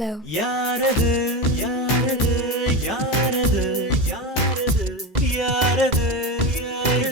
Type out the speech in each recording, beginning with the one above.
Hello. யாரது யாரது யாரது யாரது யாரது யார்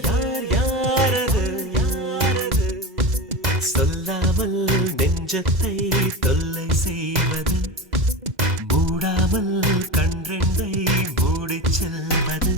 யாரது யாரது சொல்லாமல் நெஞ்சத்தை தொல்லை செய்வது மூடாமல் கன்றெண்டை மூடிச் செல்வது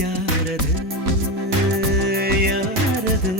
யாரது யாரது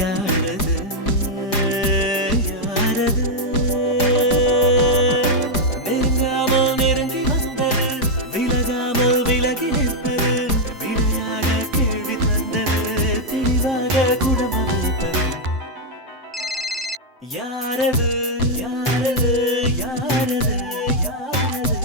யாரது யாரது நெருங்காமல் நெருங்கி வந்தது விலகாமல் விலகி நிற்பது விடையாக கேள்வி தந்தது தெளிவாக குணமாக வைப்பது யாரது யாரது யாரது யாரது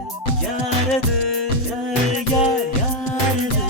யாரது யார் யாரது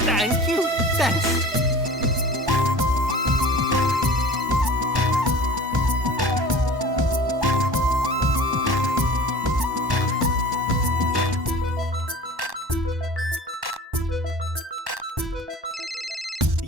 Thank you. Thanks.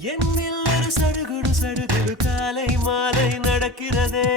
என்னில் ஒரு சடுகுடு சடுகுடு காலை மாலை நடக்கிறதே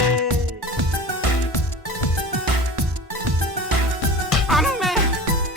அம்மே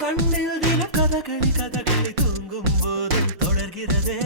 கண்ணில் தின கதகளி கதகளி தூங்கும் போதும் தொடர்கிறதே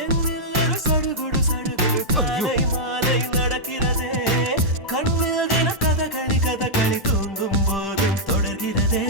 என்னில் ஒரு சடுகுடு சடுகுடு காலை மாலை நடக்கிறதே கண்ணில் தின கதகளி கதகளி தூங்கும் போதும் தொடர்கிறதே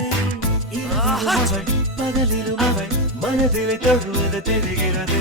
அவள் பகலிலும் அவள் மனதிலே தொழுவது தெரிகிறது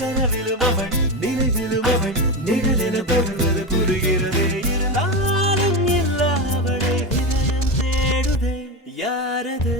கனவிலும் அவள் நினைவிலும் அவள் நிழலென தொழுவது புரிகிறது இருந்தாலும் எல்லா அவளை இதயம் தேடுதே யாரது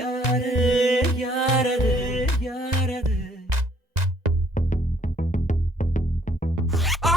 யாரது யாரது யாரது ஆ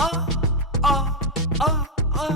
ஆ ஆ ஆ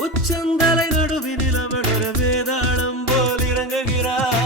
உச்சந்தலை நடுவினில் அவள் ஒரு வேதாளம் போல் இறங்குகிறாள்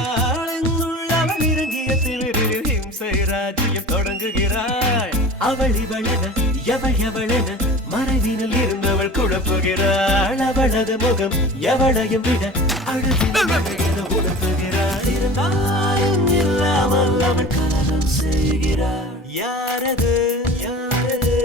என்னுள்ளவள் இறங்கிய திமிரில் ஹிம்சை ராஜ்யம் தொடங்குகிறாள் அவள் இவளென எவள் எவளென மறைவினில் இருந்தவள் குழப்புகிறாள் அவளது முகம் எவளையும் விட அழகின உணர்த்துகிறாள் இருந்தாலும் இல்லாமல் அவள் கலகம் செய்கிறாள் யாரது யாரது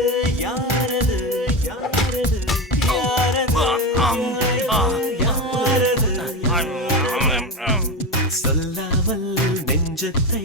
யாரது யாரது சொல்லாமல் நெஞ்சத்தை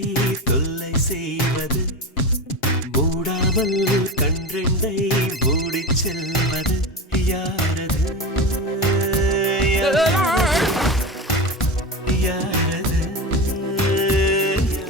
தொல்லை செய்வது மூடாமல் கன்றெண்டை மூடிச் செல்வது யாரது யாரது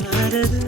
யாரது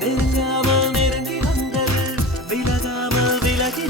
நெருங்காமல் நெருங்கி வந்தது விலகாமல் விலகி